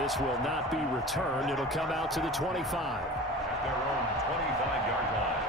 this will not be returned. It'll come out to the 25. At their own 25-yard line.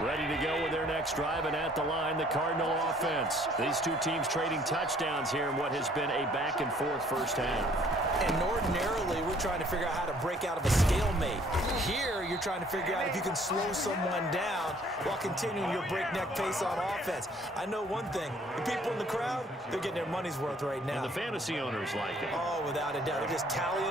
Ready to go with their next drive, and at the line, the Cardinal offense. These two teams trading touchdowns here in what has been a back-and-forth first half. And ordinarily, we're trying to figure out how to break out of a stalemate. Here, you're trying to figure out if you can slow someone down while continuing your breakneck pace on offense. I know one thing. The people in the crowd, they're getting their money's worth right now. And the fantasy owners like it. Oh, without a doubt. They're just tallying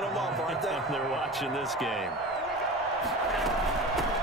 them up, aren't they? They're watching this game.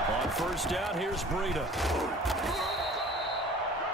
On first down, here's Breida.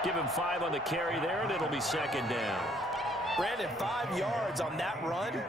Give him 5 on the carry there, and it'll be second down. Brandon, 5 yards on that run.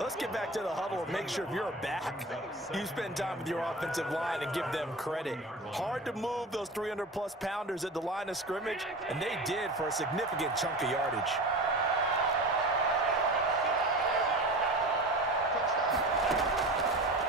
Let's get back to the huddle and make sure if you're a back, you spend time with your offensive line and give them credit. Hard to move those 300-plus pounders at the line of scrimmage, and they did for a significant chunk of yardage.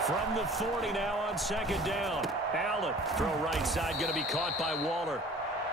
From the 40 now on second down. Allen, throw right side, going to be caught by Waller.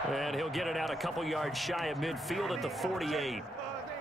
And he'll get it out a couple yards shy of midfield at the 48.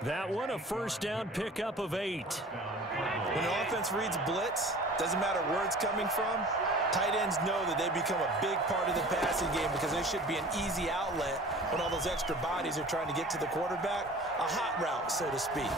That one a first down pickup of 8. When an offense reads blitz, doesn't matter where it's coming from, tight ends know that they become a big part of the passing game because there should be an easy outlet when all those extra bodies are trying to get to the quarterback. A hot route, so to speak.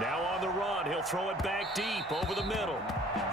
Now on the run, he'll throw it back deep over the middle.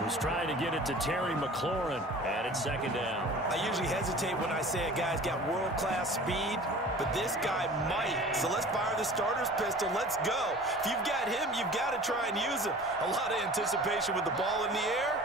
He's trying to get it to Terry McLaurin, and it's second down. I usually hesitate when I say a guy's got world-class speed, but this guy might. So let's fire the starter's pistol. Let's go. If you've got him, you've got to try and use him. A lot of anticipation with the ball in the air,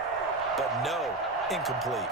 but no, incomplete.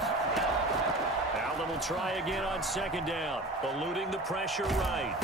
Allen will try again on second down, eluding the pressure right.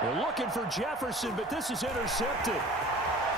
They're looking for Jefferson, but this is intercepted.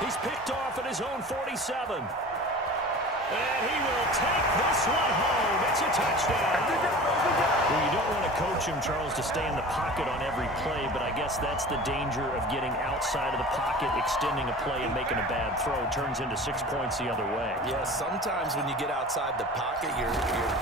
He's picked off at his own 47. And he will take this one home. It's a touchdown. Well, you don't want to coach him, Charles, to stay in the pocket on every play, but I guess that's the danger of getting outside of the pocket, extending a play, and making a bad throw. Turns into 6 points the other way. Yeah, sometimes when you get outside the pocket, your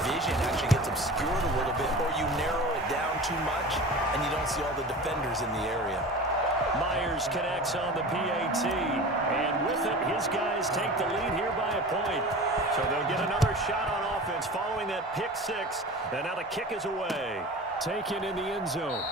vision actually gets obscured a little bit, or you narrow it down too much, and you don't see all the defenders in the area. Myers connects on the PAT, and with it, his guys take the lead here by a point. So they'll get another shot on offense following that pick 6, and now the kick is away. Taken in the end zone,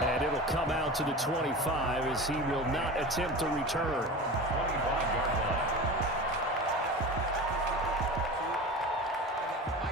and it'll come out to the 25 as he will not attempt to return.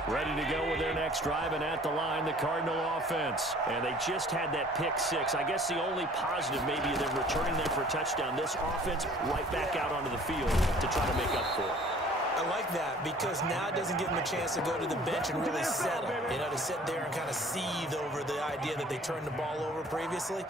Ready to go with their next drive, and at the line, the Cardinal offense. And they just had that pick 6. I guess the only positive maybe they're returning that for a touchdown. This offense right back out onto the field to try to make up for it. I like that because now it doesn't give them a chance to go to the bench and really settle. You know, to sit there and kind of seethe over the idea that they turned the ball over previously.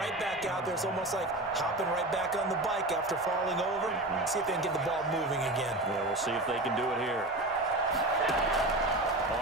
Right back out there, it's almost like hopping right back on the bike after falling over. See if they can get the ball moving again. Yeah, we'll see if they can do it here.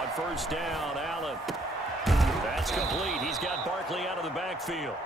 On first down, Allen. That's complete. He's got Barkley out of the backfield.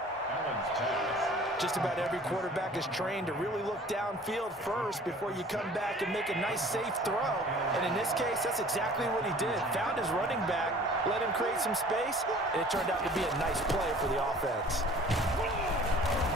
Just about every quarterback is trained to really look downfield first before you come back and make a nice, safe throw. And in this case, that's exactly what he did. Found his running back, let him create some space, and it turned out to be a nice play for the offense.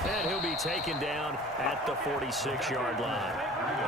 And he'll be taken down at the 46-yard line.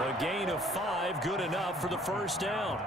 A gain of 5, good enough for the first down.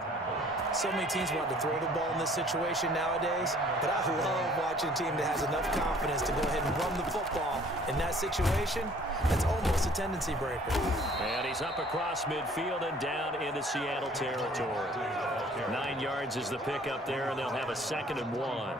So many teams want to throw the ball in this situation nowadays, but I love watching a team that has enough confidence to go ahead and run the football. In that situation, that's almost a tendency breaker. And he's up across midfield and down into Seattle territory. 9 yards is the pickup there, and they'll have a 2nd and 1.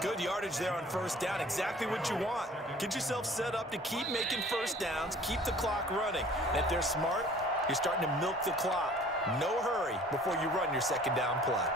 Good yardage there on first down, exactly what you want. Get yourself set up to keep making first downs, keep the clock running. And if they're smart, you're starting to milk the clock. No hurry before you run your second down play.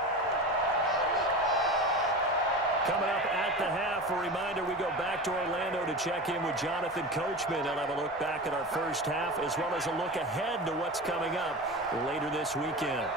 Coming up at the half, a reminder, we go back to Orlando to check in with Jonathan Coachman and have a look back at our first half as well as a look ahead to what's coming up later this weekend.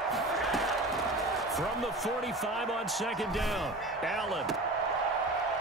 From the 45 on second down, Allen.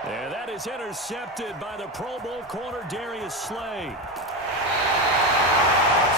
And that is intercepted by the Pro Bowl corner Darius Slay.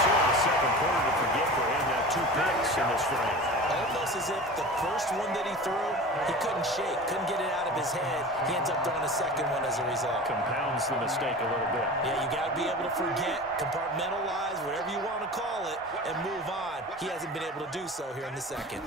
Sort of the second quarter to forget for him. 2 picks in this frame. Almost almost as if the first one that he threw, he couldn't shake, couldn't get it out of his head. He ends up throwing a second one as a result. Compounds the mistake a little bit. Yeah, you got to be able to forget, compartmentalize, whatever you want to call it, and move on. He hasn't been able to do so here in the second.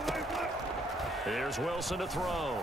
Here's Wilson to throw.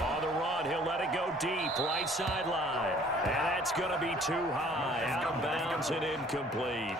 On the run, he'll let it go deep, right sideline. And that's going to be too high, out of bounds and incomplete.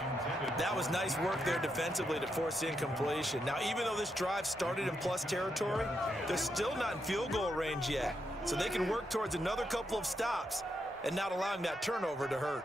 That was nice work there defensively to force incompletion. Now, even though this drive started in plus territory, they're still not in field goal range yet. So they can work towards another couple of stops and not allowing that turnover to hurt.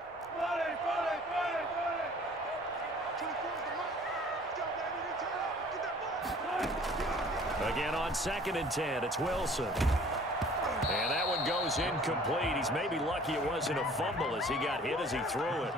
Again on 2nd and 10, it's Wilson. And that one goes incomplete. He's maybe lucky it wasn't a fumble as he got hit as he threw it.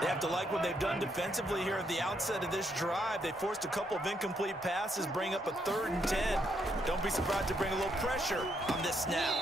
They have to like what they've done defensively here at the outset of this drive. They forced a couple of incomplete passes, bring up a 3rd and 10. Don't be surprised to bring a little pressure on this snap.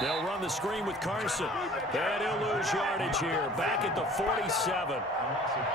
They'll run the screen with Carson. And he'll lose yardage here, back at the 47.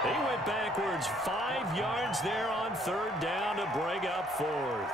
He went backwards 5 yards there on 3rd down to bring up 4th.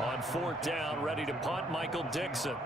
On 4th down, ready to punt, Michael Dixon.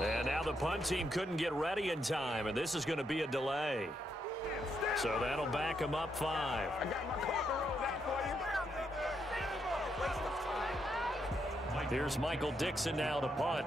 And now the punt team couldn't get ready in time, and this is going to be a delay. So that'll back them up 5. I got my coffee rolls out for you. Here's Michael Dixon now to punt.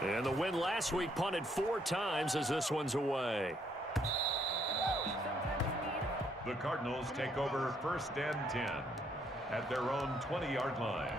And the win last week punted 4 times as this one's away. The Cardinals take over 1st and 10 at their own 20-yard line.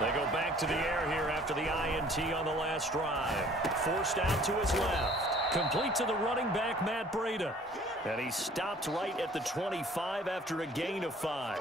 They go back to the air here after the INT on the last drive. Forced out to his left. Complete to the running back, Matt Breida. And he stopped right at the 25 after a gain of 5.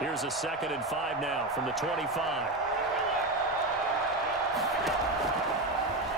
Here's a 2nd and 5 now from the 25.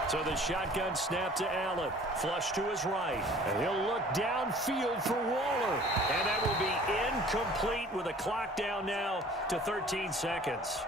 So the shotgun snap to Allen. Flush to his right. And he'll look downfield for Waller. And that will be incomplete with a clock down now to 13 seconds.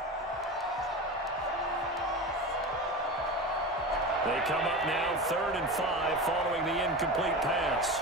They come up now 3rd and 5 following the incomplete pass.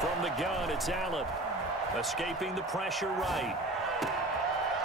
From the gun, it's Allen. Escaping the pressure right.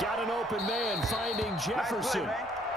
Got an open man finding Jefferson.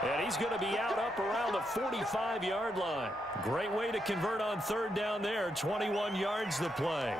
And he's going to be out up around the 45-yard line. Great way to convert on 3rd down there. 21 yards to play.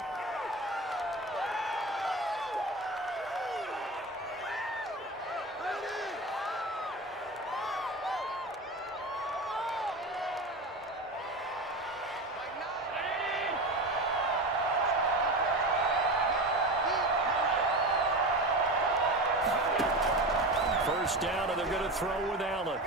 First down, and they're going to throw with Allen.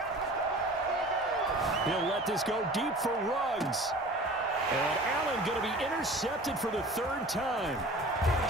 He'll let this go deep for Ruggs. And Allen going to be intercepted for the 3rd time.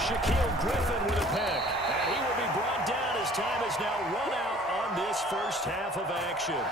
Shaquille Griffin with a pick. And he will be brought down as time is now run out on this first half of action.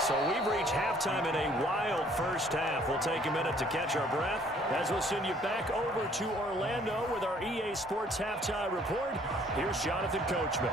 So we've reached halftime in a wild first half. We'll take a minute to catch our breath as we'll send you back over to Orlando with our EA Sports Halftime Report. Here's Jonathan Coachman.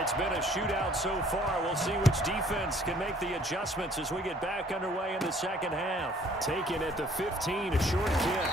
It's been a shootout so far. We'll see which defense can make the adjustments as we get back underway in the second half. Taken at the 15, a short kick.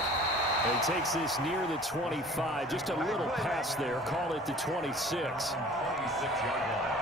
He takes this near the 25. Just a little pass there. Call it the 26. 26-yard line.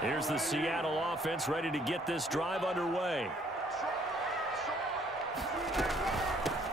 Here's the Seattle offense ready to get this drive underway.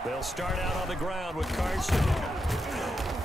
They'll start out on the ground with Carson.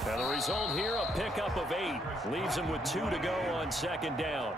And the result here, a pickup of 8. Leaves him with 2 to go on second down.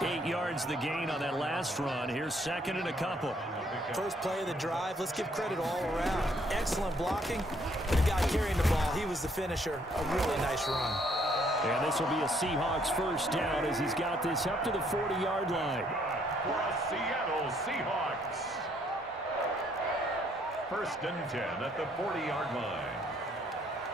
8 yards the gain on that last run. Here's second and a couple. First play of the drive. Let's give credit all around. Excellent blocking. The guy carrying the ball, he was the finisher. A really nice run. And this will be a Seahawks first down as he's got this up to the 40-yard line. For a Seattle Seahawks. First and 10 at the 40-yard line.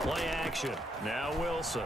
Play action. Now Wilson.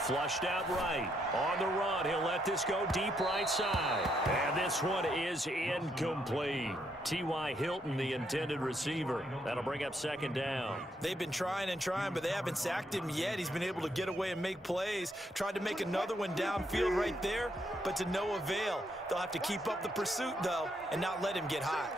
Flushed out right. On the run. He'll let this go deep right side. And this one is incomplete. T.Y. Hilton, the intended receiver. That'll bring up second down. They've been trying and trying, but they haven't sacked him yet. He's been able to get away and make plays. Tried to make another one downfield right there, but to no avail. They'll have to keep up the pursuit, though, and not let him get hot.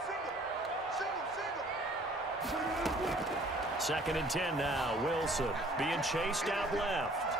Second and 10 now. Wilson being chased out left.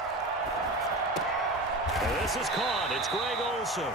And this is caught. It's Greg Olsen.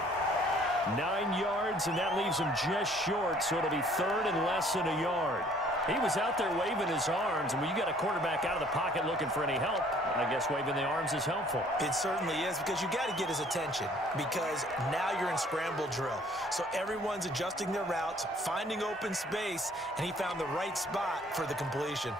9 yards, and that leaves him just short, so it'll be third and less than a yard. He was out there waving his arms, and when you got a quarterback out of the pocket looking for any help, I guess waving the arms is helpful. It certainly is, because you got to get his attention, because now you're in scramble drill. So everyone's adjusting their routes, finding open space, and he found the right spot for the completion.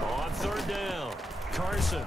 On third down, Carson.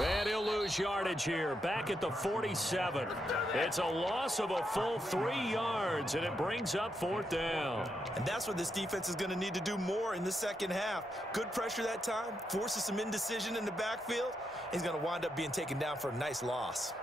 And he'll lose yardage here, back at the 47. It's a loss of a full 3 yards, and it brings up fourth down. And that's what this defense is going to need to do more in the second half. Good pressure that time, forces some indecision in the backfield. He's going to wind up being taken down for a nice loss.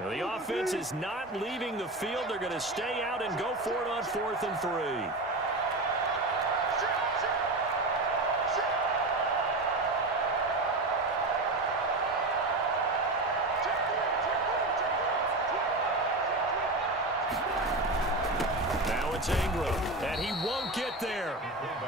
Well, the offense is not leaving the field. They're going to stay out and go for it on 4th and 3. Now it's Ingram, and he won't get there.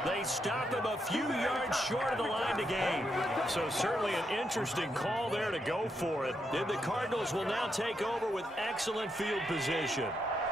They stop him a few yards short of the line to gain. So certainly an interesting call there to go for it. And the Cardinals will now take over with excellent field position.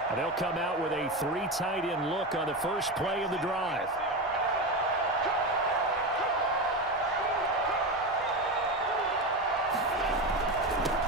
And they'll come out with a 3 tight end look on the first play of the drive.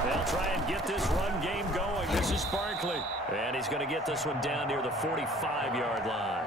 They'll try and get this run game going. This is Barkley. And he's going to get this one down near the 45-yard line.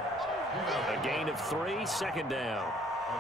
A gain of 3, second down.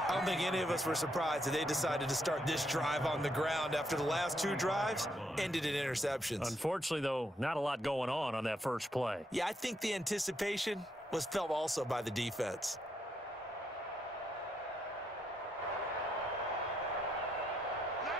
I don't think any of us were surprised that they decided to start this drive on the ground after the last 2 drives ended in interceptions. Unfortunately, though, not a lot going on that first play. Yeah, I think the anticipation was felt also by the defense.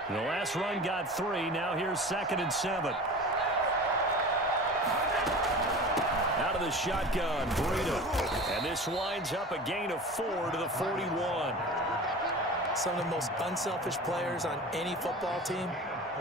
The last run got 3. Now here's 2nd and 7. Out of the shotgun, Breida. And this winds up a gain of 4 to the 41. Some of the most unselfish players on any football team,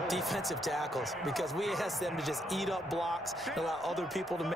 defensive tackles, because we ask them to just eat up blocks and allow other people to make.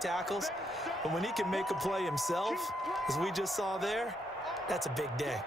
Tackles, but when he can make a play himself, as we just saw there, that's a big day.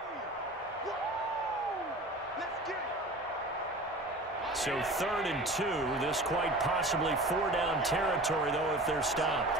So 3rd and 2, this quite possibly 4-down territory, though, if they're stopped.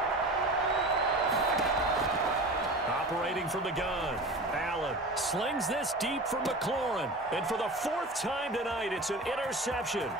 Operating from the gun, Allen slings this deep from McLaurin, and for the 4th time tonight, it's an interception.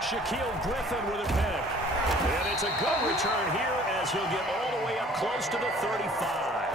Shaquille Griffin with a pick. And it's a good return here as he'll get all the way up close to the 35.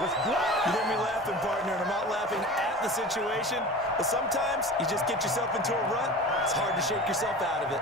You hear me laughing, partner, and I'm not laughing at the situation, but sometimes you just get yourself into a rut. It's hard to shake yourself out of it.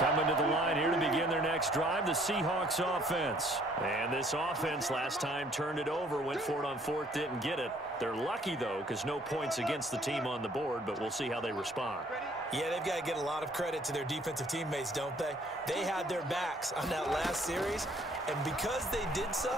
Coming to the line here to begin their next drive, the Seahawks offense. And this offense last time turned it over, went for it on fourth, didn't get it. They're lucky, though, because no points against the team on the board, but we'll see how they respond. Yeah, they've got to get a lot of credit to their defensive teammates, don't they? They had their backs on that last series, and because they did so,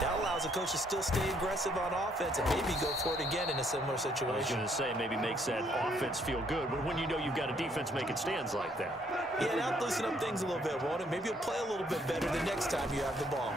that allows the coach to still stay aggressive on offense and maybe go for it again in a similar situation. I was going to say, maybe makes that offense feel good, but when you know you've got a defense making stands like that. Yeah, that'll loosen up things a little bit, won't it? Maybe you'll play a little bit better the next time you have the ball.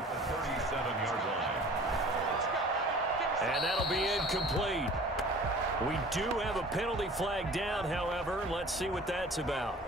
37-yard line. And that'll be incomplete. We do have a penalty flag down, however. Let's see what that's about.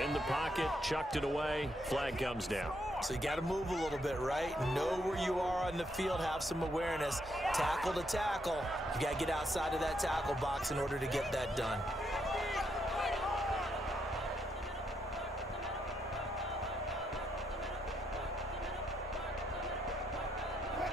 In the pocket, chucked it away, flag comes down. So you got to move a little bit, right? Know where you are on the field, have some awareness. Tackle to tackle. You got to get outside of that tackle box in order to get that done.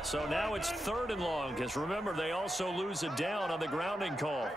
So now it's 3rd and long, because remember, they also lose a down on the grounding call.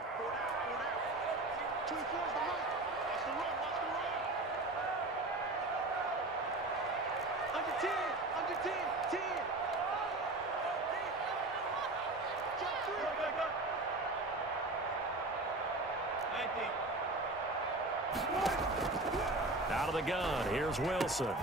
Out of the gun, here's Wilson.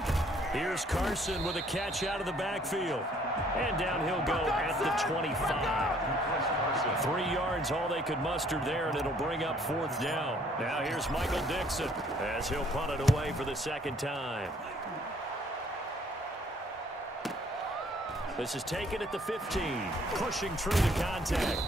Here's Carson with a catch out of the backfield. And down he'll go at the 25. 3 yards, all they could muster there, and it'll bring up 4th down. Now here's Michael Dixon as he'll punt it away for the 2nd time. This is taken at the 15, pushing through the contact.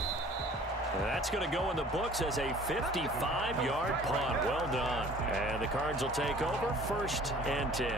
And that's going to go in the books as a 55-yard punt. Well done. And the Cards will take over, 1st and 10.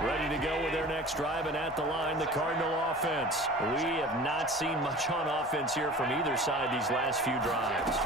Ready to go with their next drive, and at the line, the Cardinal offense. We have not seen much on offense here from either side these last few drives.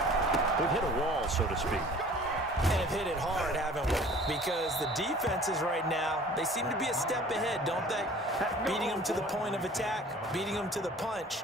We've hit a wall, so to speak. And have hit it hard, haven't we? Because the defenses right now, they seem to be a step ahead, don't they? Beating them to the point of attack, beating them to the punch.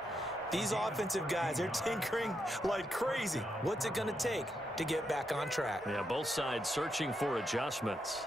These offensive guys, they're tinkering like crazy. What's it going to take to get back on track? Yeah, both sides searching for adjustments.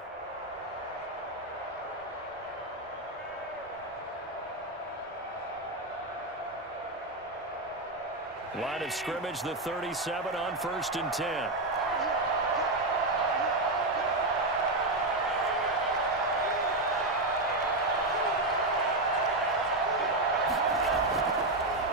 Line of scrimmage, the 37 on 1st and 10.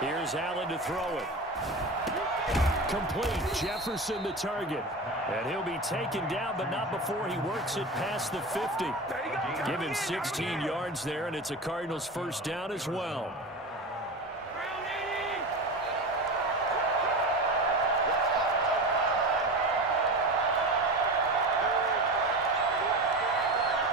Here's Allen to throw it. Complete. Jefferson the target. And he'll be taken down, but not before he works it past the 50. Give him 16 yards there, and it's a Cardinals 1st down as well.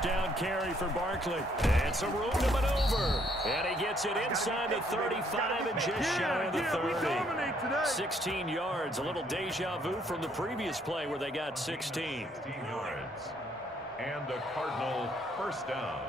Down carry for Barkley. And some room to maneuver. And he gets it inside the 35 and just shy of the 30. 16 yards. A little deja vu from the previous play where they got 16. 16 yards. And a Cardinal 1st down.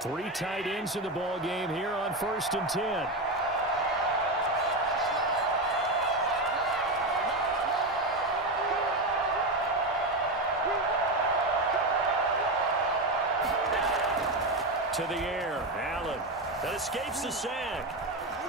3 tight ends in the ball game here on 1st and 10. To the air, Allen. That escapes the sack.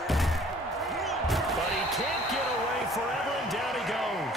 But he can't get away forever, and down he goes.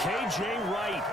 K.J. Wright.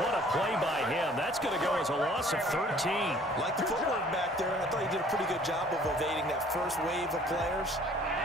What a play by him. That's going to go as a loss of 13. Like the footwork back there, I thought he did a pretty good job of evading that first wave of players.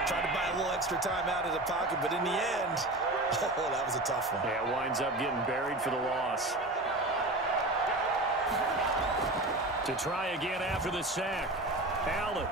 Tried to buy a little extra time out of the pocket, but in the end, oh, that was a tough one. Yeah, it winds up getting buried for the loss. To try again after the sack. Allen.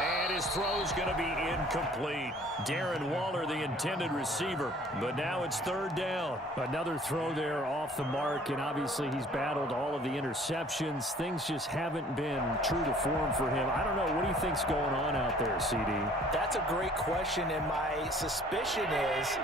And his throw's going to be incomplete. Darren Waller, the intended receiver, but now it's third down. Another throw there off the mark, and obviously he's battled all of the interceptions. Things just haven't been true to form for him. I don't know. What do you think's going on out there, CD? That's a great question, and my suspicion is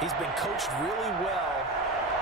he's been coached really well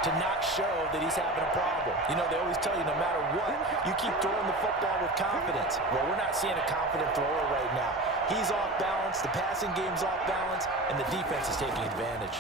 to not show that he's having a problem. You know, they always tell you no matter what, you keep throwing the football with confidence. Well, we're not seeing a confident thrower right now. He's off balance, the passing game's off balance, and the defense is taking advantage.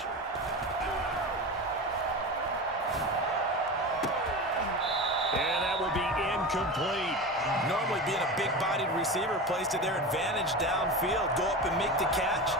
And that will be incomplete. Normally being a big-bodied receiver plays to their advantage downfield. Go up and make the catch,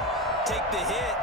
take the hit,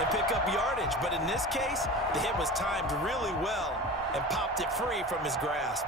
and pick up yardage. But in this case, the hit was timed really well and popped it free from his grasp.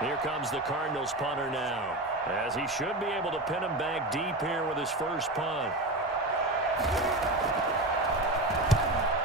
Here comes the Cardinals punter now, as he should be able to pin him back deep here with his first punt.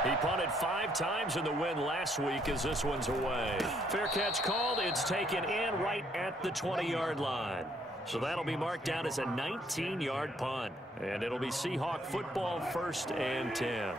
He punted 5 times in the win last week as this one's away. Fair catch called. It's taken in right at the 20-yard line. So that'll be marked down as a 19-yard punt. And it'll be Seahawk football, 1st and 10.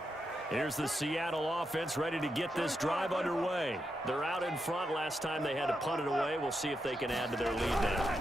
Here's the Seattle offense ready to get this drive underway. They're out in front. Last time they had to punt it away. We'll see if they can add to their lead now.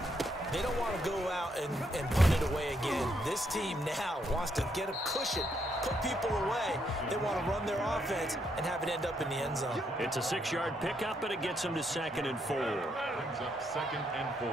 They don't want to go out and punt it away again. This team now wants to get a cushion, put people away. They want to run their offense and have it end up in the end zone. It's a 6-yard pickup, and it gets them to 2nd and 4. Brings up 2nd and 4.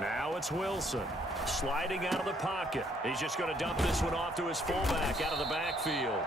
Now it's Wilson. Sliding out of the pocket. He's just going to dump this one off to his fullback out of the backfield.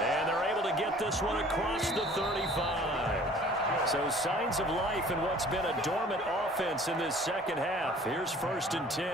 And they're able to get this one across the 35. So signs of life in what's been a dormant offense in this second half. Here's 1st and 10.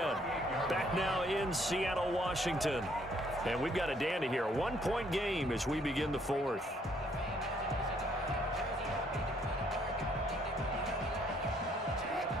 Back now in Seattle, Washington. And we've got a dandy here. A 1-point game as we begin the 4th.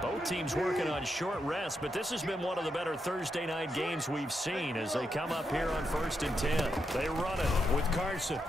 Both teams working on short rest, but this has been one of the better Thursday night games we've seen as they come up here on 1st and 10. They run it with Carson.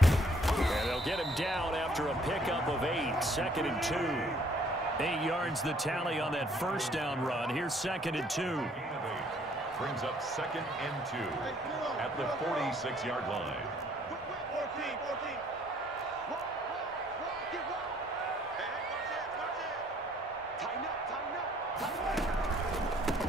And they'll get him down after a pickup of 8, 2nd and 2. 8 yards the tally on that first down run. Here's 2nd and 2. Brings up 2nd and 2 at the 46-yard line.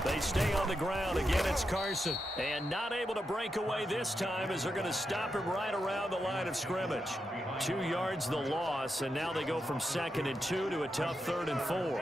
They stay on the ground. Again, it's Carson. And not able to break away this time as they're going to stop him right around the line of scrimmage. 2 yards the loss, and now they go from 2nd and 2 to a tough 3rd and 4.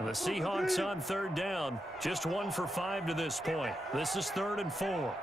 The Seahawks on 3rd down. Just 1 for 5 to this point. This is 3rd and 4.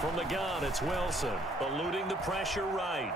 From the gun, it's Wilson. Eluding the pressure right.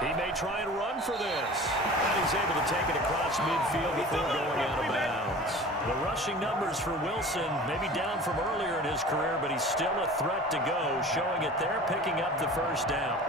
He may try and run for this. And he's able to take it across midfield before going out of bounds. The rushing numbers for Wilson may be down from earlier in his career, but he's still a threat to go, showing it there, picking up the first down.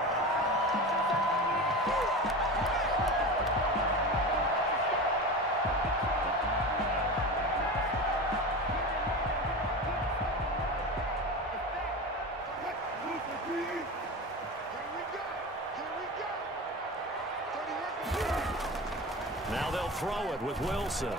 Now they'll throw it with Wilson.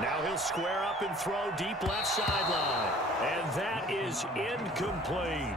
Now he'll square up and throw deep left sideline. And that is incomplete.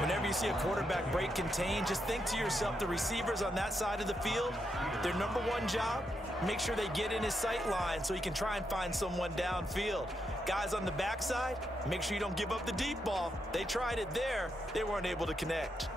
Whenever you see a quarterback break contain, just think to yourself, the receivers on that side of the field, their #1 job, make sure they get in his sight line so he can try and find someone downfield. Guys on the backside, make sure you don't give up the deep ball. They tried it there. They weren't able to connect.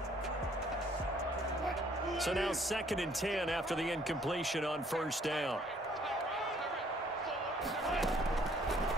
So now 2nd and 10 after the incompletion on 1st down.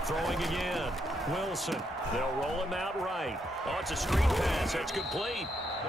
Throwing again. Wilson. They'll roll him out right. Oh, it's a screen pass. That's complete.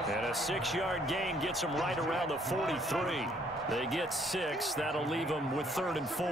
And a 6-yard gain gets them right around the 43. They get 6. That'll leave them with 3rd and 4.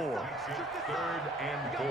3rd and 4.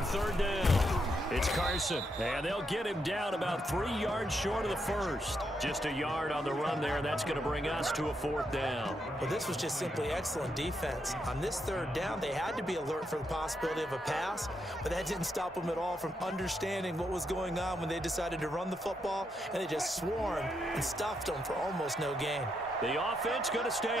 third down. It's Carson, and they'll get him down about 3 yards short of the first. Just a yard on the run there, and that's going to bring us to a fourth down. Well, this was just simply excellent defense. On this third down, they had to be alert for the possibility of a pass, but that didn't stop them at all from understanding what was going on when they decided to run the football, and they just swarmed and stuffed them for almost no gain. The offense going to stay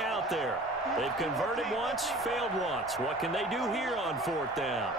out there. They've converted once, failed once. What can they do here on fourth down?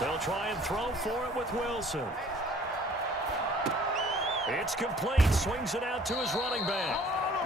They'll try and throw for it with Wilson. It's complete. Swings it out to his running back.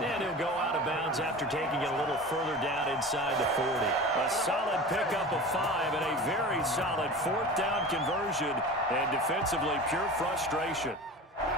And he'll go out of bounds after taking it a little further down inside the 40. A solid pickup of 5 and a very solid fourth down conversion. And defensively, pure frustration.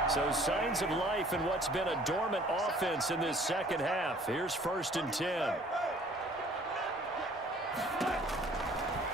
So signs of life in what's been a dormant offense in this second half. Here's 1st and 10.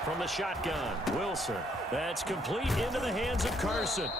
From the shotgun, Wilson. That's complete into the hands of Carson.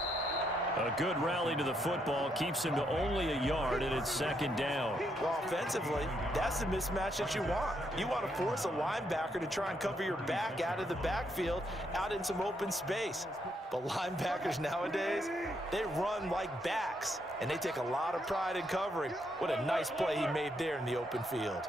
A good rally to the football keeps him to only a yard, and it's 2nd down. Well, offensively, that's the mismatch that you want. You want to force a linebacker to try and cover your back out of the backfield, out in some open space. But linebackers nowadays, they run like backs, and they take a lot of pride in covering. What a nice play he made there in the open field.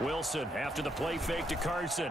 Wilson after the play fake to Carson.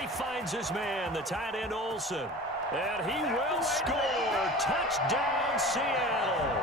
He finds his man, the tight end Olsen. And he will score. Touchdown, Seattle.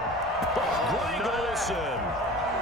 Greg Olsen,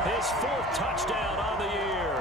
his 4th touchdown on the year.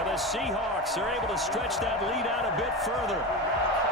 And the Seahawks are able to stretch that lead out a bit further.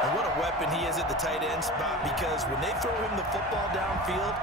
And what a weapon he is at the tight end spot, because when they throw him the football downfield,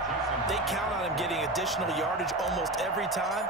they count on him getting additional yardage almost every time.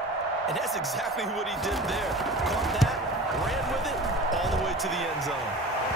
And that's exactly what he did there. Caught that, ran with it, all the way to the end zone.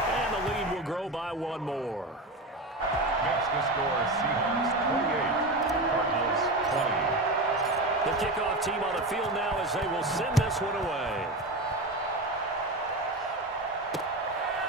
And the lead will grow by 1 more. Next to score, Seahawks 28, Cardinals 20. The kickoff team on the field now as they will send this one away.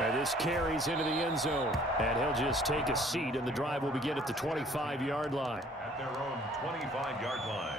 And this carries into the end zone. And he'll just take a seat, and the drive will begin at the 25-yard line. At their own 25-yard line.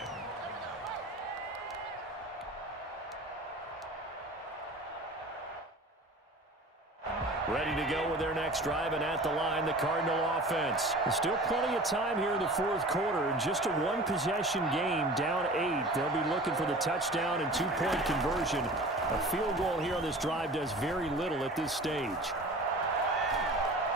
Ready to go with their next drive, and at the line, the Cardinal offense. There's still plenty of time here in the 4th quarter. Just a 1-possession game, down 8. They'll be looking for the touchdown and 2-point conversion. A field goal here on this drive does very little at this stage.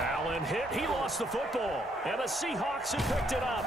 Allen hit. He lost the football. And the Seahawks have picked it up.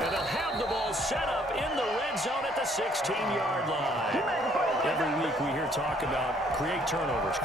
And they'll have the ball set up in the red zone at the 16-yard line. Every week we hear talk about create turnovers.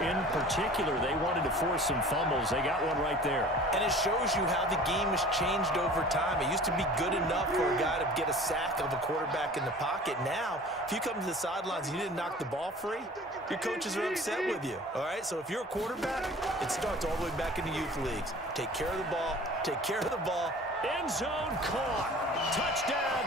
In particular, they wanted to force some fumbles. They got one right there. And it shows you how the game has changed over time. It used to be good enough for a guy to get a sack of a quarterback in the pocket. Now, if you come to the sidelines and you didn't knock the ball free, your coaches are upset with you. All right? So if you're a quarterback, it starts all the way back in the youth leagues. Take care of the ball. Take care of the ball. End zone caught. Touchdown,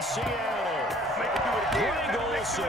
Seattle. Greg Olsen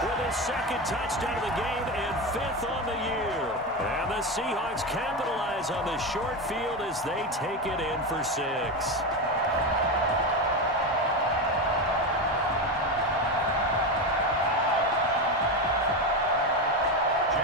with his 2nd touchdown of the game and 5th on the year. And the Seahawks capitalize on this short field as they take it in for 6.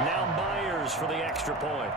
Now Myers for the extra point.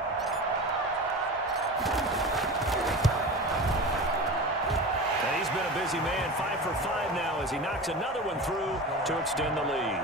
He's been a busy man, 5 for 5 now as he knocks another one through to extend the lead.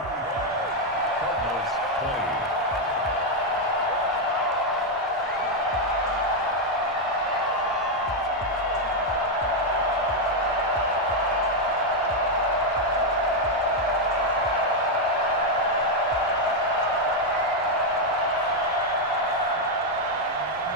Cardinals 20.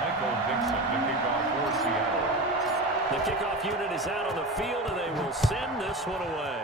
Michael Dixon, the kickoff for Seattle. The kickoff unit is out on the field, and they will send this one away.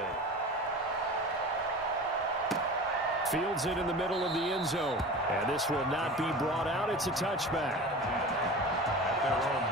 Fields it in the middle of the end zone. And this will not be brought out. It's a touchback. At their own